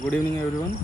Good evening everyone.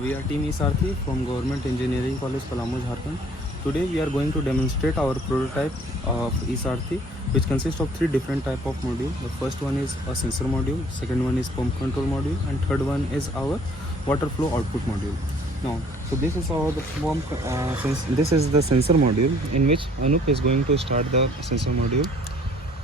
We are Team Isarthi from Government Engineering College, Palamu, Jharkhand. Today we are going to demonstrate our prototype of Isarthi, which consists of three different type of module. The first one is a sensor module, second one is pump control module, and third one is our water flow output module. Now, so this is our this is the sensor module in which Anup is going to start the sensor module.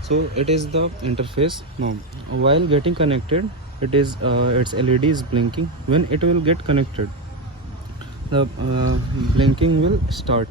So it is the interface. Now, while getting connected, it is its LED is blinking. When it will get connected, the blinking will stop.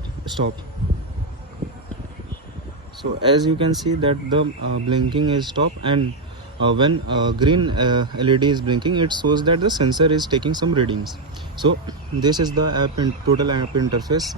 So as you can see that the blinking is stop, and when green LED is blinking, it shows that the sensor is taking some readings. So this is the total app interface.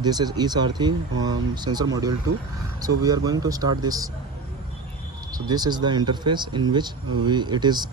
This is Isarthi sensor module 2. So we are going to start this. So this is the interface in which it is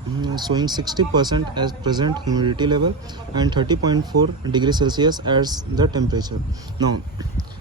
showing 60% as present humidity level and 30.4 degrees Celsius as the temperature. Now,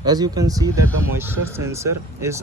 as you can see that the moisture sensor is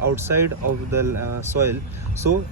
outside of the soil, so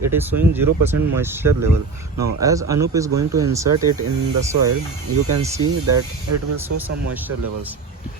it is showing 0% moisture level. Now, as Anup is going to insert it in the soil, you can see that it will show some moisture levels.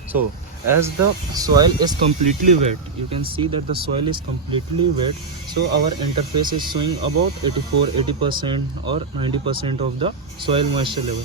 So as the soil is completely wet, you can see that the soil is completely wet, so our interface is showing about 80% or 90% of the soil moisture level.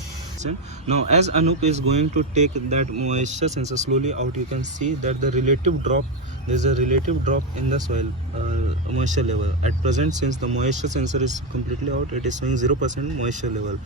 Now as Anup is going to take that moisture sensor slowly out, you can see that the relative drop, there is a relative drop in the soil moisture level. At present, since the moisture sensor is completely out, it is showing 0% moisture level.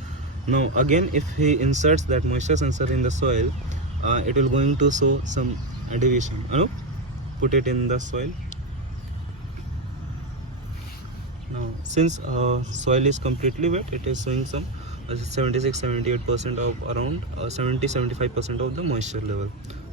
Now again, if he inserts that moisture sensor in the soil, it will going to show some deviation. Anup, put it in the soil. Now since soil is completely wet, it is showing some 76-78% of around 70-75% of the moisture level.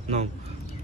Now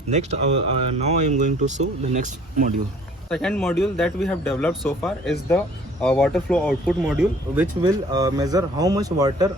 next now I am going to show the next module. Second module that we have developed so far is the water flow output module, which will measure how much water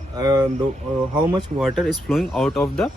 is flowing out of the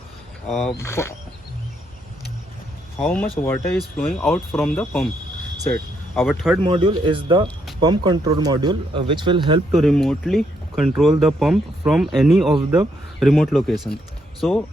how much water is flowing out from the pump set. Our third module is the pump control module, which will help to remotely control the pump from any of the remote location. So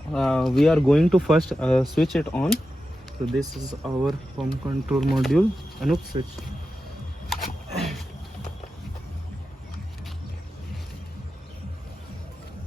we are going to first switch it on. So this is our pump control module. Anup, switch.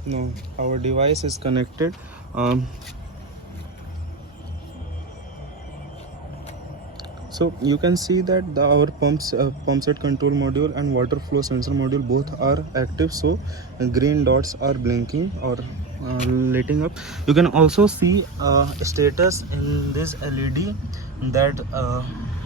Now our device is connected. So you can see that our pump set control module and water flow sensor module both are active. So green dots are blinking or lighting up. You can also see status in this LED that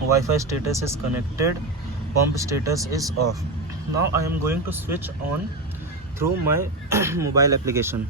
Wi-Fi status is connected, pump status is off. Now I am going to switch on through my mobile application.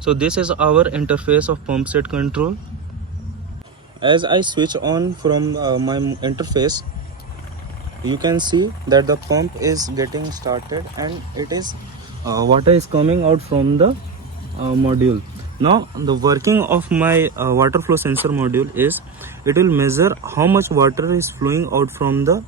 So this is our interface of pump set control. As I switch on from my interface, you can see that the pump is getting started and it is water is coming out from the module. Now the working of my water flow sensor module is it will measure how much water is flowing out from the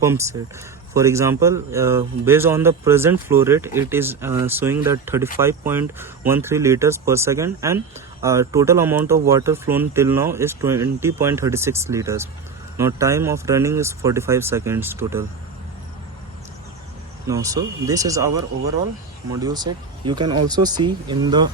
pump set. For example, based on the present flow rate, it is showing that 35.13 liters per second, and total amount of water flown till now is 20.36 liters. Now time of running is 45 seconds total. Now so this is our overall module set. You can also see in the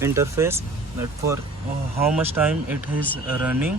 interface that for how much time it is running,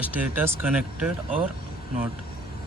status connected or not.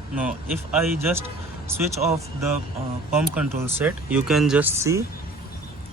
Now if I just switch off the pump control set, you can just see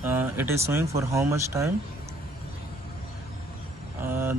it is showing for how much time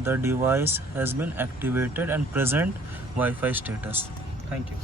the device has been activated and present Wi-Fi status. Thank you.